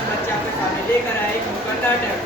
सब बच्चे आपके सामने लेकर आए एक नुक्कड़ नाटक।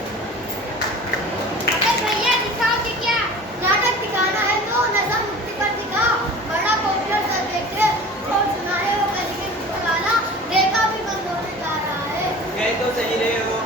अरे भैया दिखाओ कि क्या नाटक दिखाना है तो नजर मुक्ति पर दिखाओ। बड़ा पॉपुलर सब्जेक्ट है और सुना है वो कभी के नुक्कड़ वाला देखा भी बंद होने जा रहा है। कह तो सही रहे हो।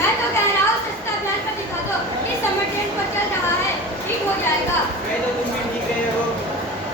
मैं तो कह रहा हूँ सस्ता प्लान पर दिखा दो। इस समर ट्रेंड पर चल रहा है, ठीक हो जाएगा। कह तो तुम भी ठीक रहे हो।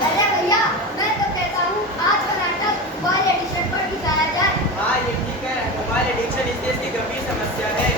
अरे भैया मैं तो कहता हूँ आज का नाटक मोबाइल एडिशन पर दिखाया जाए। हाँ ये ठीक है, मोबाइल एडिक्शन इस देश की गंभीर समस्या है।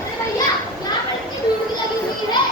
अरे भैया यहाँ पर इतनी भीड़ लगी हुई है।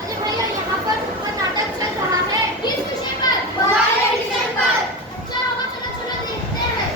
अरे भैया यहाँ पर नाटक चल रहा है किस विषय पर? मोबाइल एडिशन पर। अच्छा होगा, चलो चलो देखते हैं।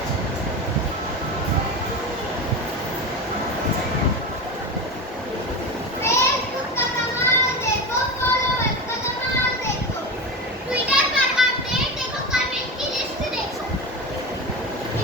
फेसबुक का कमाल देखो, फॉलोअर्स का कमाल देखो, ट्विटर पर अपडेट देखो, कमेंट की लिस्ट देखो,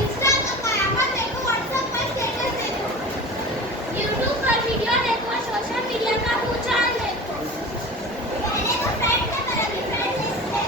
इंस्टा का कयामत देखो, व्हाट्सएप पर स्टेटस देखो, यूट्यूब पर वीडियो देखो, सोशल मीडिया का भूचाल देखो। पहले तो फ्रेंड से बड़ा फ्रेंड लिस्ट है,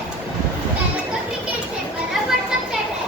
पहले तो क्रिकेट से बड़ा व्हाट्सएप चैट है।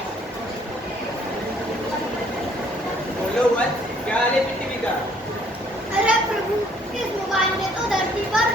बोलो वत्स, क्या हाल है पृथ्वी का? अरे प्रभु इस मोबाइल ने तो धरती पर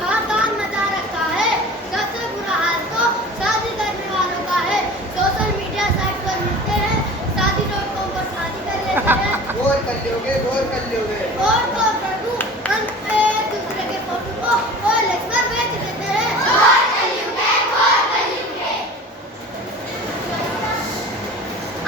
हाहाकार मचा रखा है। सबसे बुरा हाल तो शादी करने वालों का है। सोशल मीडिया साइट पर मिलते हैं, शादी.com पर शादी कर लेते हैं गौर कर लोगे, गौर कर लोगे। और तो प्रभु अंत में एक दूसरे के फोटो को OLX पर बेच देते हैं।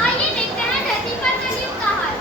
आइए देखते हैं धरती पर कलयुग का हाल।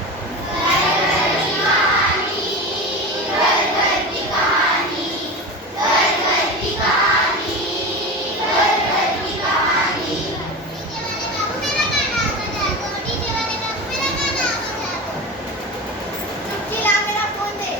चिल्ला मेरा फोन दे।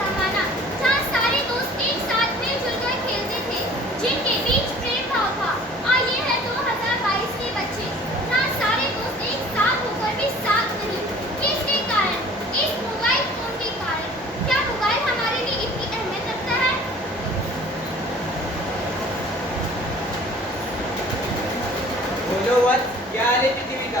बोलो वत्स, क्या हाल है पृथ्वी का?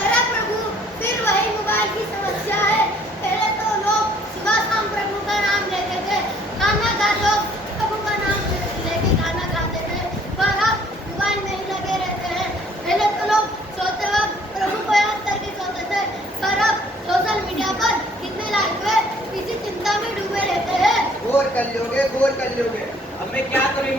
अरे प्रभु, फिर वही मोबाइल की समस्या है। पहले तो लोग सुबह शाम प्रभु का नाम लेते थे, खाना खा लो प्रभु का नाम लेके खाना खाते थे, पर अब मोबाइल में ही लगे रहते हैं। पहले तो लोग सोते वक्त प्रभु को याद करके सोते थे, पर अब सोशल मीडिया पर कितने लाइक हुए इसी चिंता में डूबे रहते हैं। गौर कर लोगे, गौर कर लोगे। अब मैं क्या करूँ इन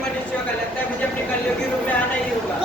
मनुष्यों का? लगता है मुझे अपने कलयुगी रूप में आना ही होगा।